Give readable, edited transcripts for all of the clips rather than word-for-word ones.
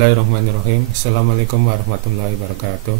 Bismillahirrahmanirrahim. Assalamualaikum warahmatullahi wabarakatuh.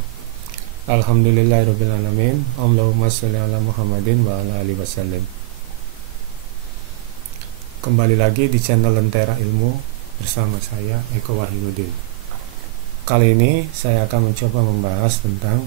Alhamdulillahirrabbilalamin. Allahumma sholli ala Muhammadin wa ala alihi wasallim. Kembali lagi di channel Lentera Ilmu bersama saya Eko Wahyudin. Kali ini saya akan mencoba membahas tentang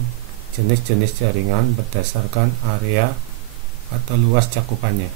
jenis-jenis jaringan berdasarkan area atau luas cakupannya.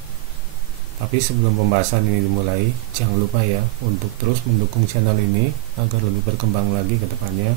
Tapi sebelum pembahasan ini dimulai, jangan lupa ya untuk terus mendukung channel ini agar lebih berkembang lagi ke depannya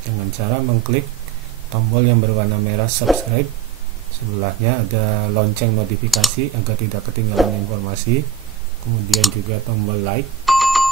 dengan cara mengklik tombol yang berwarna merah subscribe. Sebelahnya ada lonceng notifikasi agar tidak ketinggalan informasi. Kemudian juga tombol like,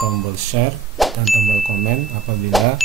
tombol share, dan tombol komen apabila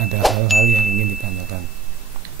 ada hal-hal yang ingin ditanyakan.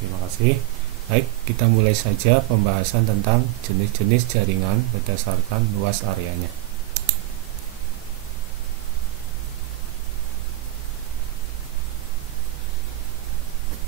Terima kasih. Baik, kita mulai saja pembahasan tentang jenis-jenis jaringan berdasarkan luas areanya.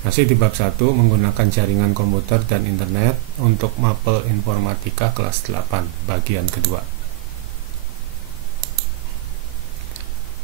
Masih di bab 1, menggunakan jaringan komputer dan internet untuk mapel informatika kelas 8, bagian kedua.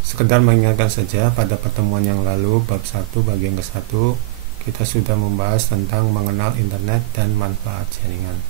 Sekedar mengingatkan saja, pada pertemuan yang lalu, bab 1 bagian ke-1, kita sudah membahas tentang mengenal internet dan manfaat jaringan.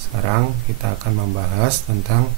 Sekarang kita akan membahas tentang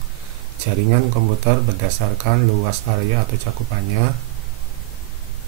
jaringan komputer berdasarkan luas area atau cakupannya,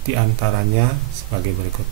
di antaranya sebagai berikut.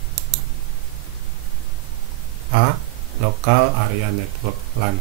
A. Local Area Network (LAN).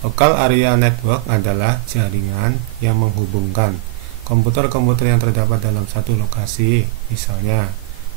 Local Area Network adalah jaringan yang menghubungkan komputer-komputer yang terdapat dalam satu lokasi, misalnya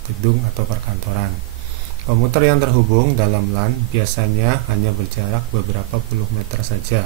gedung atau perkantoran. Komputer yang terhubung dalam LAN biasanya hanya berjarak beberapa puluh meter saja.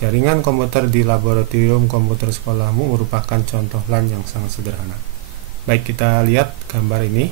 Jaringan komputer di laboratorium komputer sekolahmu merupakan contoh LAN yang sangat sederhana. Baik, kita lihat gambar ini.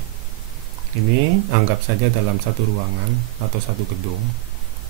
Ini anggap saja dalam satu ruangan atau satu gedung,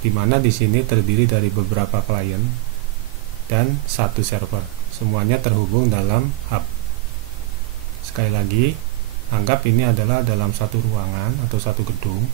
di mana di sini terdiri dari beberapa klien dan satu server. Semuanya terhubung dalam hub. Sekali lagi, anggap ini adalah dalam satu ruangan atau satu gedung,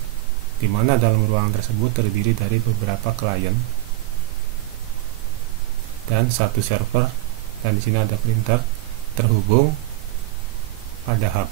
di mana dalam ruangan tersebut terdiri dari beberapa klien dan satu server, dan di sini ada printer terhubung pada hub.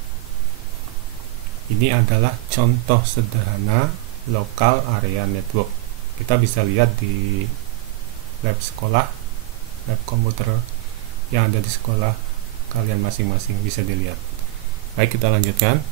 Ini adalah contoh sederhana local area network. Kita bisa lihat di lab sekolah, lab komputer yang ada di sekolah kalian masing-masing, bisa dilihat. Baik, kita lanjutkan.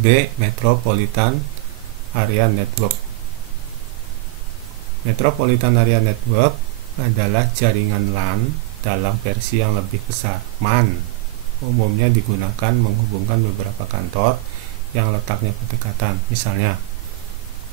B. Metropolitan Area Network. Metropolitan Area Network adalah jaringan LAN dalam versi yang lebih besar, MAN. Umumnya digunakan menghubungkan beberapa kantor yang letaknya berdekatan. Misalnya,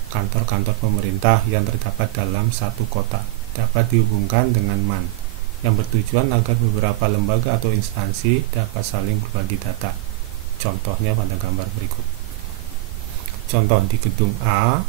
kantor-kantor pemerintah yang terdapat dalam satu kota dapat dihubungkan dengan MAN, yang bertujuan agar beberapa lembaga atau instansi dapat saling berbagi data. Contohnya pada gambar berikut. Contoh, di gedung A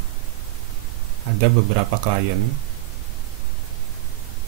ada beberapa klien,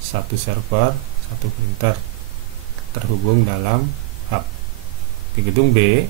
satu server, satu printer terhubung dalam hub. Di gedung B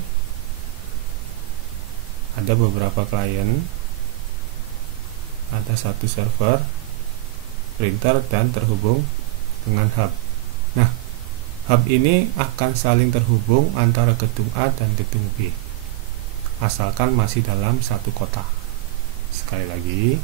ada beberapa klien, ada satu server, printer, dan terhubung dengan hub. Nah, hub ini akan saling terhubung antara gedung A dan gedung B, asalkan masih dalam satu kota. Sekali lagi,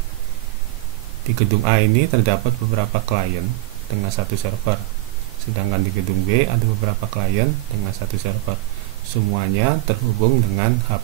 di gedung A ini terdapat beberapa klien dengan satu server, sedangkan di gedung B ada beberapa klien dengan satu server. Semuanya terhubung dengan hub,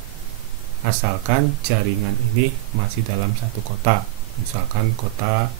asalkan jaringan ini masih dalam satu kota, misalkan kota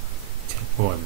Cirebon.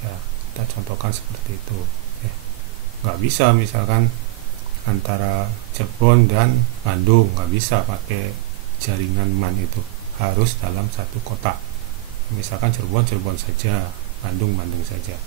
Ya, kita contohkan seperti itu. Nggak bisa misalkan antara Cirebon dan Bandung, nggak bisa pakai jaringan MAN itu, harus dalam satu kota. Misalkan Cirebon saja, Bandung saja.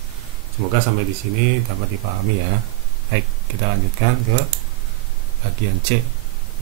Semoga sampai di sini dapat dipahami ya. Baik, kita lanjutkan ke bagian C,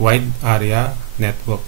Wide Area Network.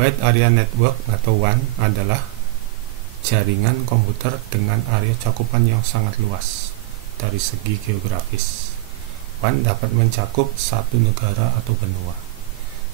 Wide Area Network atau WAN adalah jaringan komputer dengan area cakupan yang sangat luas dari segi geografis. WAN dapat mencakup satu negara atau benua.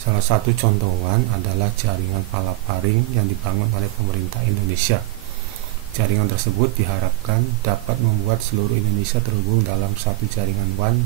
Salah satu contoh WAN adalah jaringan palaparing yang dibangun oleh pemerintah Indonesia. Jaringan tersebut diharapkan dapat membuat seluruh Indonesia terhubung dalam satu jaringan WAN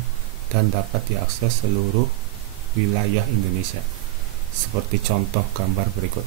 dan dapat diakses seluruh wilayah Indonesia. Seperti contoh gambar berikut.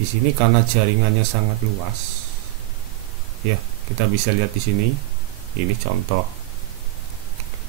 Di sini karena jaringannya sangat luas, ya kita bisa lihat di sini. Ini contoh,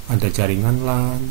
ada jaringan LAN,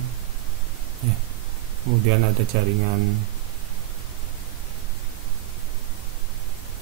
ya. Kemudian ada jaringan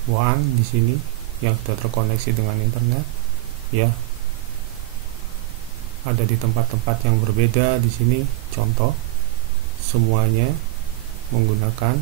WAN di sini yang sudah terkoneksi dengan internet, ya. Ada di tempat-tempat yang berbeda di sini. Contoh, semuanya menggunakan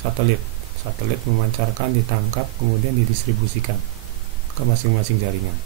satelit. Satelit memancarkan, ditangkap, kemudian didistribusikan ke masing-masing jaringan.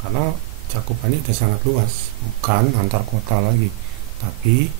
Karena cakupannya sudah sangat luas, bukan antar kota lagi, tapi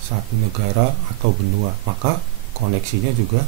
satu negara atau benua, maka koneksinya juga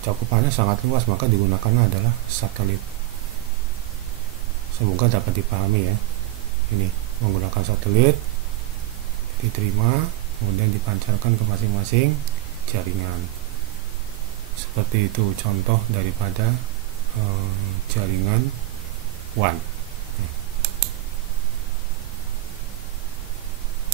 cakupannya sangat luas, maka digunakannya adalah satelit. Semoga dapat dipahami ya. Ini menggunakan satelit, diterima, kemudian dipancarkan ke masing-masing jaringan. Seperti itu contoh daripada jaringan WAN.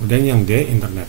Kemudian yang D, internet.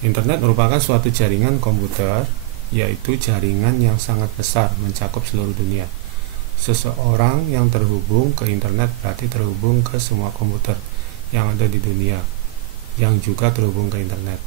Internet merupakan suatu jaringan komputer, yaitu jaringan yang sangat besar mencakup seluruh dunia. Seseorang yang terhubung ke internet berarti terhubung ke semua komputer yang ada di dunia yang juga terhubung ke internet.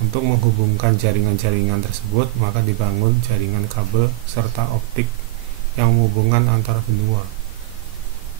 Untuk menghubungkan jaringan-jaringan tersebut, maka dibangun jaringan kabel serta optik yang menghubungkan antar benua.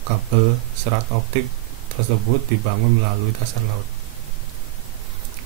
Kabel serat optik tersebut dibangun melalui dasar laut.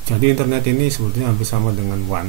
Jadi internet ini sebetulnya hampir sama dengan WAN,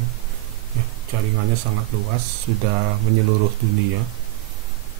ya, jaringannya sangat luas, sudah menyeluruh dunia.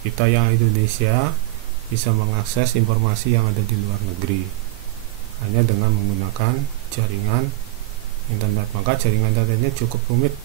Kita yang Indonesia bisa mengakses informasi yang ada di luar negeri hanya dengan menggunakan jaringan internet. Maka jaringan internetnya cukup rumit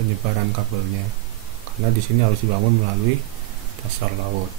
penyebaran kabelnya, karena di sini harus dibangun melalui dasar laut.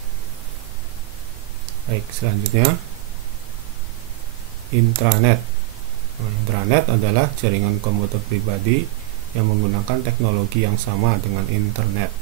Baik, selanjutnya intranet. Intranet adalah jaringan komputer pribadi yang menggunakan teknologi yang sama dengan internet.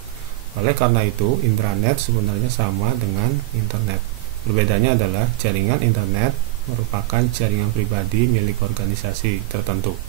Oleh karena itu, intranet sebenarnya sama dengan internet. Perbedaannya adalah jaringan internet merupakan jaringan pribadi milik organisasi tertentu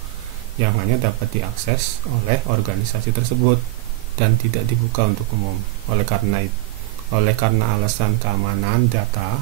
yang hanya dapat diakses oleh organisasi tersebut dan tidak dibuka untuk umum. Oleh karena alasan keamanan data,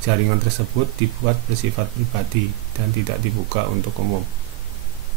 jaringan tersebut dibuat bersifat pribadi dan tidak dibuka untuk umum,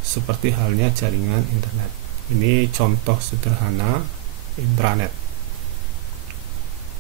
seperti halnya jaringan internet. Ini contoh sederhana intranet.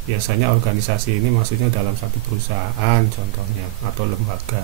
Biasanya organisasi ini maksudnya dalam satu perusahaan contohnya atau lembaga.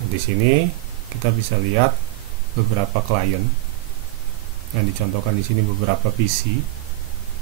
Nah, di sini kita bisa lihat beberapa klien yang dicontohkan di sini, beberapa PC,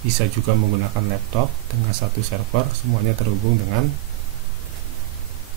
bisa juga menggunakan laptop dengan satu server, semuanya terhubung dengan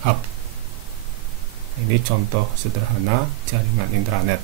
hub. Ini contoh sederhana jaringan intranet,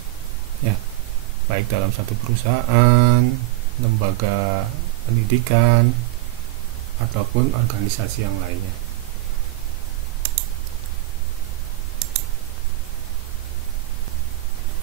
ya, baik dalam satu perusahaan, lembaga pendidikan, ataupun organisasi yang lainnya.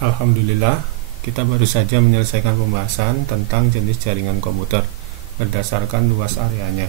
Alhamdulillah, kita baru saja menyelesaikan pembahasan tentang jenis jaringan komputer berdasarkan luas areanya.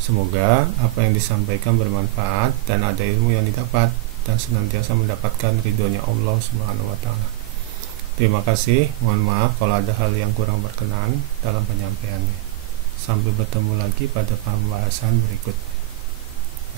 Semoga apa yang disampaikan bermanfaat dan ada ilmu yang didapat dan senantiasa mendapatkan ridhonya Allah Subhanahu wa Ta'ala. Terima kasih, mohon maaf kalau ada hal yang kurang berkenan dalam penyampaiannya. Sampai bertemu lagi pada pembahasan berikutnya.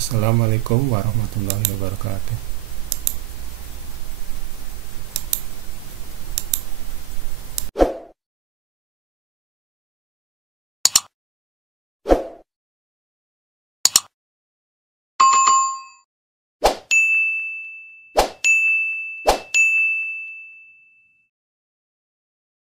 Assalamualaikum warahmatullahi wabarakatuh.